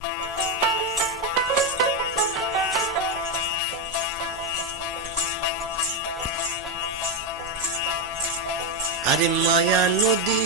আরে মায়া নদী,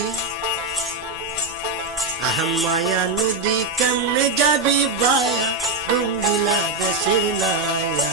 মায়া নদী কেমনে যাবি বায়া, রঙ্গিলা দেশের নায়া।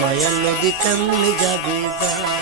মায়া নদী কেমনে যাবি বায়া।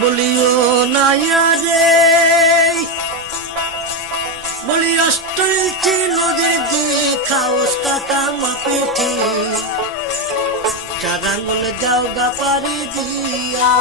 বলিও নাইয়া রে, বলি অষ্টইচি নদীর দিয়ে খাওস কাকা মাপেঠি, চার আঙুল যাও গা পারি দিয়া।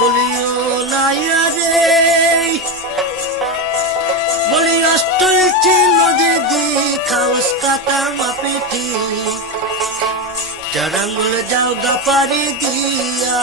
বলিও নাইয়া রে, বলি অষ্টইচি নদীর দিয়ে খাওস কাকা মাপেঠি, চার আঙুল যাও গা পারি দিয়া।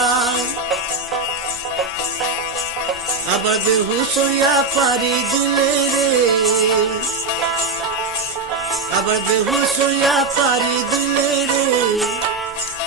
আবার বেহুশ হইয়া পারি দিলে রে, আবার বেহুশ হইয়া পারি দিলে রে,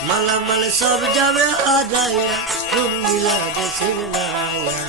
মালামাল সব যাবে হারাইয়া, রঙ্গিলা দেশের নায়া।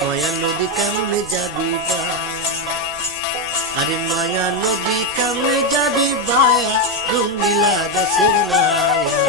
মায়া নদী কেমনে যাবি বায়া, আরে মায়া নদী কেমনে যাবি বায়া, রঙ্গিলা দেশের নায়া।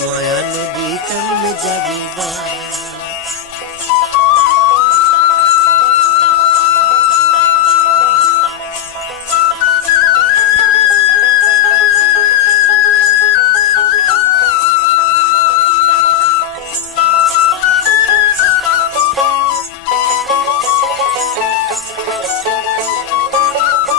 মায়া নদী কেমনে যাবি বায়া।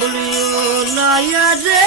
বলিও নাইয়া রে,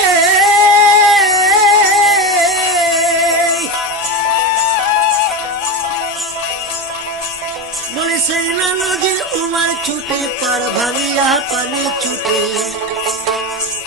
বলি সেই না নদীর উমার ছুটে, পার ভাঙিয়া পানি ছুটে,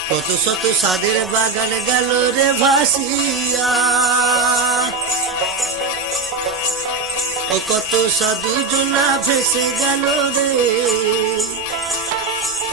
কত শত সাদের বাগান গেল রে ভাসিয়া। ও কত সাধু জোনা ভেসে গেল রে,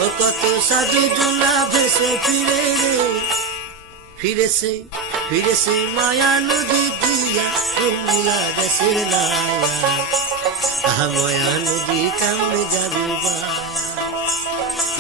ও কত সাধু জোনা ভেসে ফিরে রে, ফিরেছে মায়া নদী দিয়া, রঙ্গিলা দেশের নায়া। মায়া নদী কেমনে যাবি বায়া,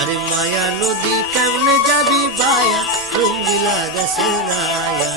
আরে মায়া নদী কেমনে যাবি বায়া, রঙ্গিলা দেশের নায়া।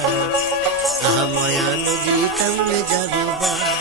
মায়া নদী কেমনে যাবি বায়া।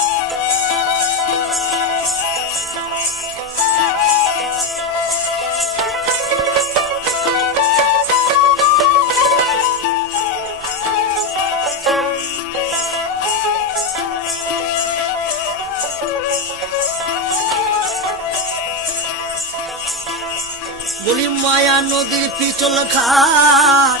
বলি মায়া নদীর পিছল ঘাট,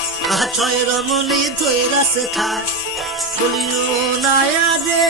ছয় রমণী ধৈরা সে খাট। বলিও নাইয়া রে,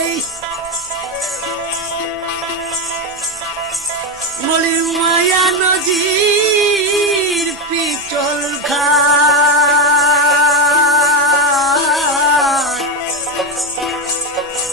বলি মায়া নদীর পিছল ঘাট,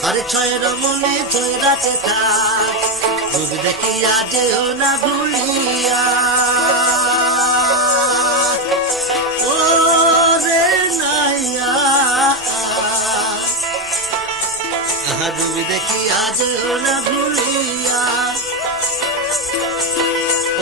আরে ছয় রমণী ধৈরা সে খাট, রূপ দেখিয়া যেও না ভুলিয়া। ডুবি দেখি আজ না ভুলিয়া,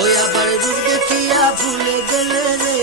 ওই আবার রূপ দেখিয়া ভুলে গেলে রে,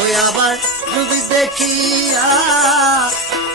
ওই আবার রূপ দেখিয়া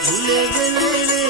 ভুলে গেলে রে,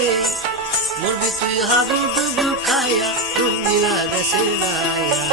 মরবি তুই হাবু ডুবু খায়া রঙ্গিলা দেশে নায়া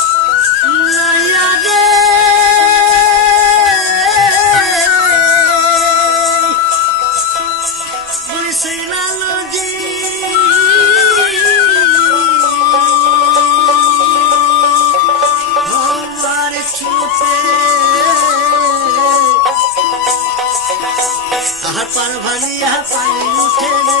পার ভালিয়া পানি উঠে রে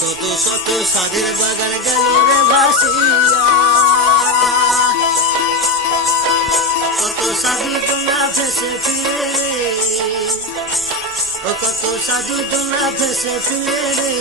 কত শত সাদের বাগান গেল রে ভাসিয়া কত সাধু তোমরা ভেসে ফিরে কত সাধু তোমরা ভেসে ফিরে রে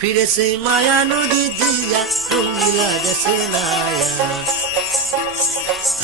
ফিরে সেই মায়া নদী দিয়া রঙ্গিলা দেশে নায়া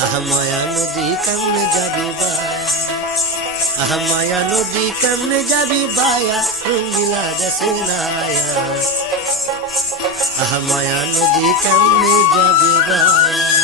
আহা মায়া নদী কেমনে যাবি বায়া আহা মায়া নদী কেমনে যাবি বায়া রঙ্গিলা দেশে নায়া আহা মায়া নদী কেমনে যাবি বায়া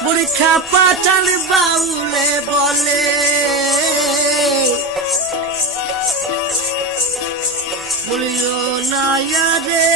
পরীক্ষা পাচাল বাউলে বলে বলিও না রে